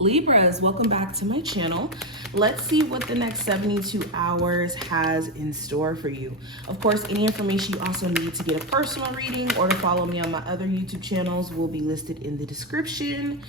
Libras, welcome back to my channel. Let's see what the next 72 hours has in store for you. Of course, any information you also need to get a personal reading or to follow me on my other YouTube channels will be listed in the description.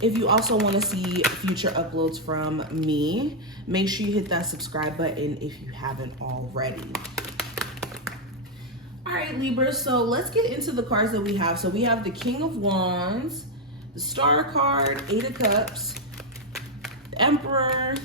If you also want to see future uploads from me, make sure you hit that subscribe button if you haven't already. All right, Libra, so let's get into the cards that we have. So we have the King of Wands, the Star card, Eight of Cups, the Emperor,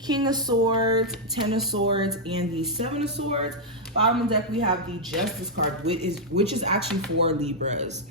King of Swords, Ten of Swords, and the Seven of Swords. Bottom of the deck, we have the Justice card, which is actually for Libras.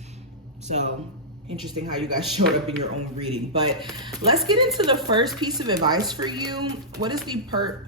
So interesting how you guys showed up in your own reading. But let's get into the first piece of advice for you. What is the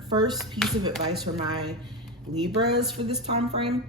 first piece of advice for my Libras for this time frame?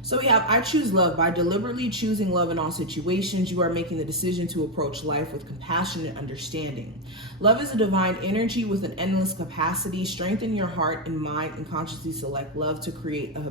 So we have, I choose love. By deliberately choosing love in all situations, you are making the decision to approach life with compassion and understanding. Love is a divine energy with an endless capacity. Strengthen your heart and mind and consciously select love to create a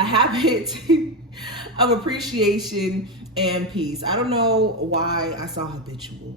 habit of appreciation and peace. I don't know why I saw habitual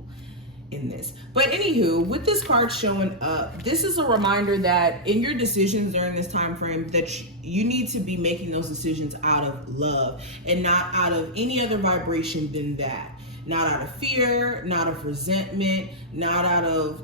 in this, but anywho, with this card showing up, this is a reminder that in your decisions during this time frame that you need to be making those decisions out of love and not out of any other vibration than that. Not out of fear, not of resentment, not out of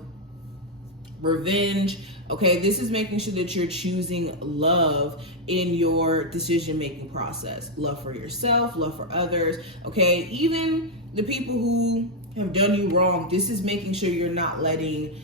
revenge. Okay, this is making sure that you're choosing love in your decision-making process. Love for yourself, love for others. Okay, even the people who have done you wrong, this is making sure you're not letting,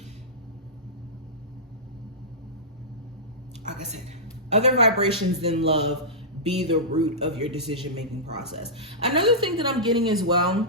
like I said, other vibrations than love be the root of your decision-making process. Another thing that I'm getting as well,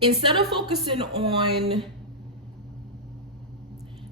instead of focusing on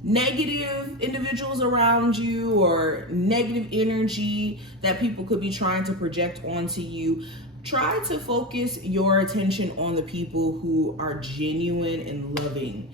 negative individuals around you or negative energy that people could be trying to project onto you, try to focus your attention on the people who are genuine and loving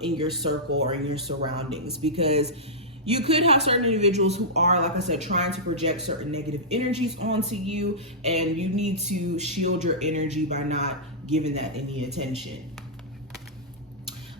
in your circle or in your surroundings, because you could have certain individuals who are, like I said, trying to project certain negative energies onto you, and you need to shield your energy by not giving that any attention.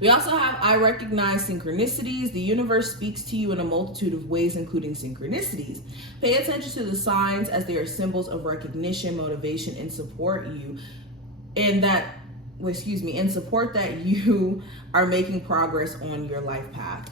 We also have, I recognize synchronicities. The universe speaks to you in a multitude of ways, including synchronicities. Pay attention to the signs as they are symbols of recognition, motivation, and support you. And support that you are making progress on your life path.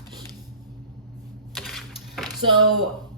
So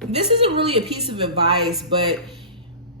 this isn't really a piece of advice, but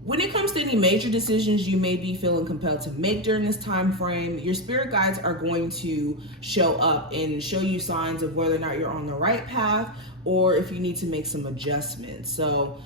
when it comes to any major decisions you may be feeling compelled to make during this time frame, your spirit guides are going to show up and show you signs of whether or not you're on the right path or if you need to make some adjustments. So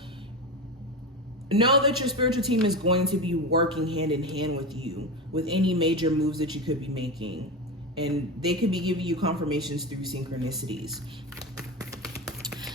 know that your spiritual team is going to be working hand in hand with you with any major moves that you could be making. And they could be giving you confirmations through synchronicities.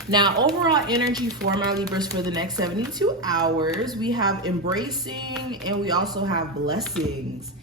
Now, overall energy for my Libras for the next 72 hours, we have embracing and we also have blessings.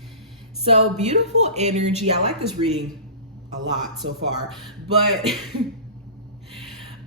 So beautiful energy. I like this reading a lot so far, but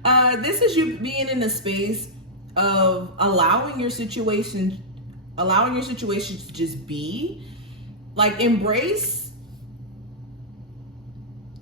this is you being in a space of allowing your situation to just be. Like, embrace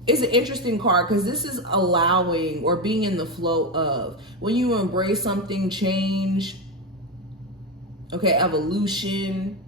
is an interesting card because this is allowing or being in the flow of. When you embrace something, change, okay, evolution,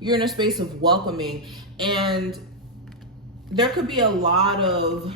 you're in a space of welcoming. And there could be a lot of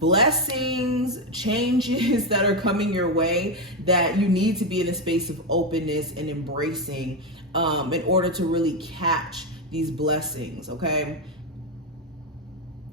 blessings, changes that are coming your way that you need to be in a space of openness and embracing in order to really catch these blessings, okay?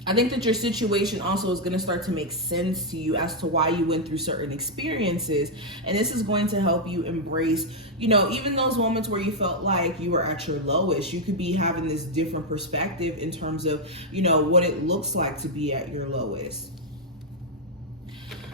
I think that your situation also is going to start to make sense to you as to why you went through certain experiences. And this is going to help you embrace, even those moments where you felt like you were at your lowest. You could be having this different perspective in terms of, what it looks like to be at your lowest.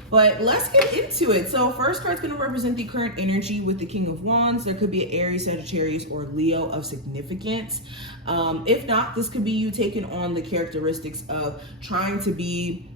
But let's get into it. So first card's going to represent the current energy with the King of Wands. There could be an Aries, Sagittarius, or Leo of significance. If not, this could be you taking on the characteristics of trying to be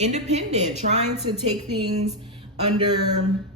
independent, trying to take things under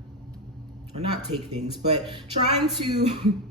or not take things, but trying to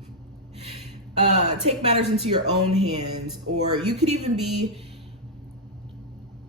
take matters into your own hands, or you could even be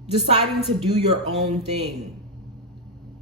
deciding to do your own thing.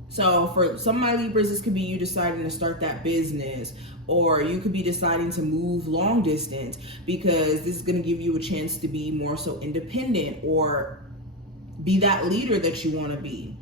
So for some of my Libras, this could be you deciding to start that business, or you could be deciding to move long distance, because this is going to give you a chance to be more so independent or be that leader that you want to be.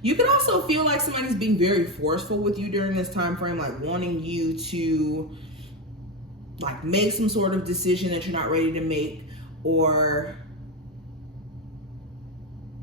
You can also feel like somebody's being very forceful with you during this time frame, like wanting you to like make some sort of decision that you're not ready to make, or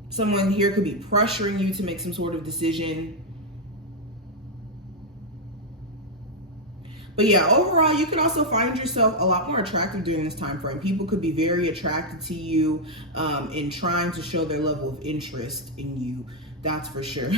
someone here could be pressuring you to make some sort of decision. But yeah, overall, you could also find yourself a lot more attractive during this time frame. People could be very attracted to you and trying to show their level of interest in you. That's for sure.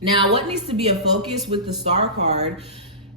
Now, what needs to be a focus with the Star card?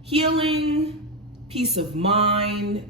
Healing, peace of mind,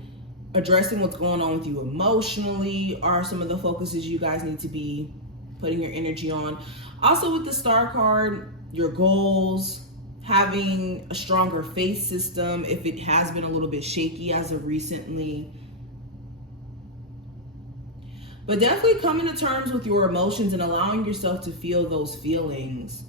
addressing what's going on with you emotionally are some of the focuses you guys need to be putting your energy on. Also with the Star card, your goals, having a stronger faith system if it has been a little bit shaky as of recently. But definitely coming to terms with your emotions and allowing yourself to feel those feelings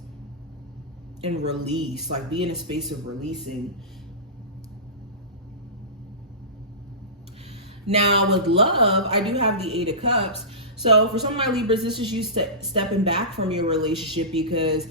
and release, like be in a space of releasing. Now with love, I do have the 8 of Cups. So for some of my Libras, this is you stepping back from your relationship, because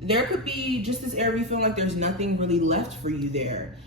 there could be just this area you feel like there's nothing really left for you there.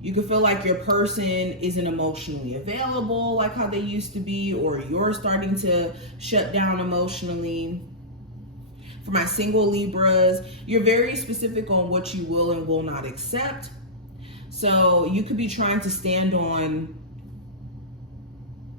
You could feel like your person isn't emotionally available like how they used to be, or you're starting to shut down emotionally. For my single Libras, you're very specific on what you will and will not accept. So you could be trying to stand on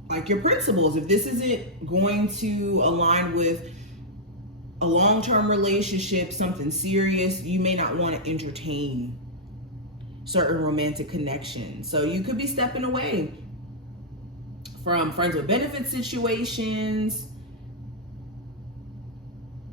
like your principles. If this isn't going to align with a long-term relationship, something serious, you may not want to entertain certain romantic connections. So you could be stepping away from friends with benefits situations.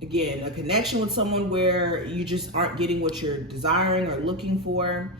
Again, a connection with someone where you just aren't getting what you're desiring or looking for.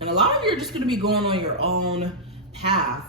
And a lot of you are just going to be going on your own path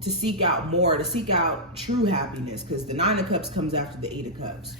to seek out more, to seek out true happiness, because the 9 of Cups comes after the 8 of Cups.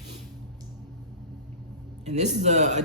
And this is a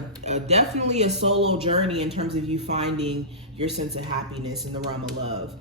definitely a solo journey in terms of you finding your sense of happiness in the realm of love.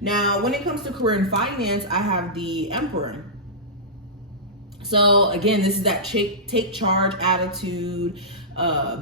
Now, when it comes to career and finance, I have the Emperor. So again, this is that take charge attitude,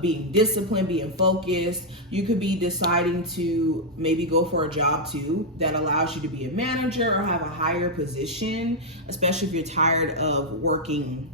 being disciplined, being focused. You could be deciding to maybe go for a job too that allows you to be a manager or have a higher position, especially if you're tired of working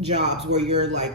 jobs where you're like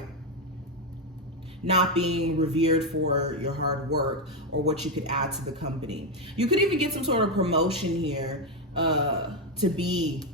not being revered for your hard work or what you could add to the company. You could even get some sort of promotion here to be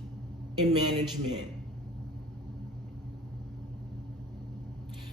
in management.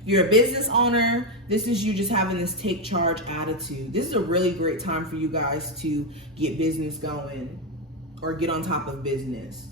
If you're a business owner, this is you just having this take charge attitude. This is a really great time for you guys to get business going or get on top of business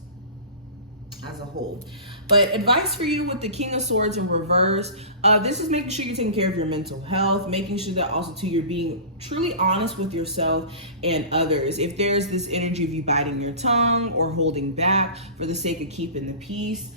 as a whole. But advice for you with the King of Swords in reverse, this is making sure you're taking care of your mental health, making sure that also too you're being truly honest with yourself and others. If there's this energy of you biting your tongue or holding back for the sake of keeping the peace,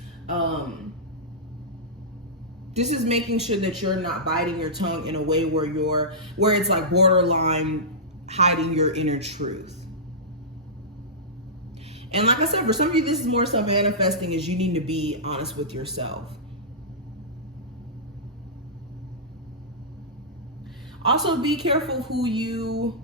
this is making sure that you're not biting your tongue in a way where it's like borderline hiding your inner truth. And like I said, for some of you, this is more so manifesting as you need to be honest with yourself. Also, be careful who you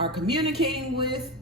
are communicating with,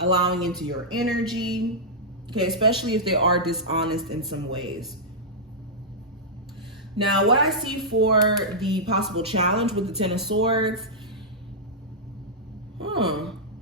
allowing into your energy, okay, especially if they are dishonest in some ways. Now, what I see for the possible challenge with the 10 of Swords,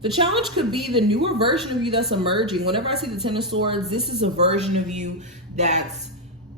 the challenge could be the newer version of you that's emerging. Whenever I see the 10 of Swords, this is a version of you that's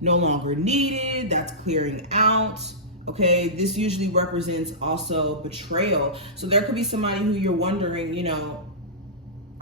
no longer needed, that's clearing out. Okay, this usually represents also betrayal. So there could be somebody who you're wondering, you know,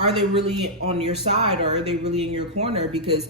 are they really on your side or are they really in your corner? Because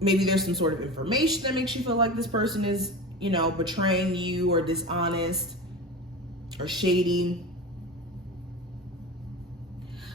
maybe there's some sort of information that makes you feel like this person is, you know, betraying you or dishonest or shady.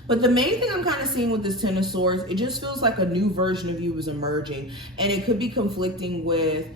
But the main thing I'm kind of seeing with this Ten of Swords, it just feels like a new version of you is emerging. And it could be conflicting with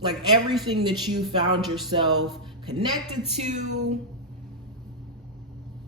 like everything that you found yourself connected to,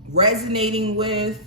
resonating with.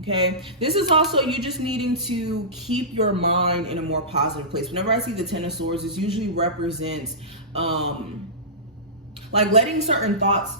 Okay, this is also you just needing to keep your mind in a more positive place. Whenever I see the Ten of Swords, this usually represents like letting certain thoughts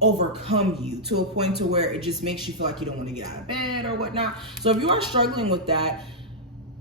overcome you to a point to where it just makes you feel like you don't want to get out of bed or whatnot. So if you are struggling with that,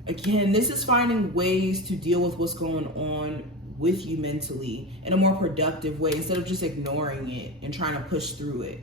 again, this is finding ways to deal with what's going on with you mentally in a more productive way instead of just ignoring it and trying to push through it.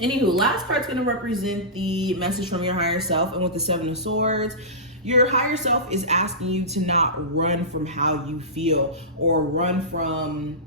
Anywho, last part's going to represent the message from your higher self. And with the Seven of Swords, your higher self is asking you to not run from how you feel or run from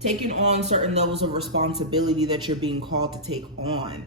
taking on certain levels of responsibility that you're being called to take on.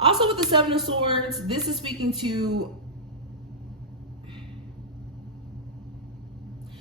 Also with the Seven of Swords, this is speaking to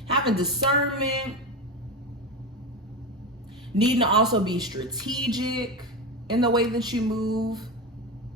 having discernment, needing to also be strategic in the way that you move,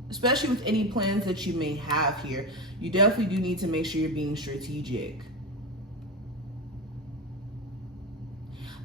especially with any plans that you may have here. You definitely do need to make sure you're being strategic.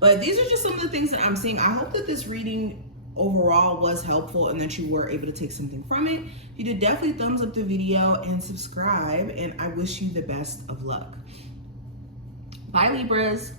But these are just some of the things that I'm seeing. I hope that this reading overall was helpful and that you were able to take something from it. If you did, definitely thumbs up the video and subscribe, and I wish you the best of luck. Bye, Libras.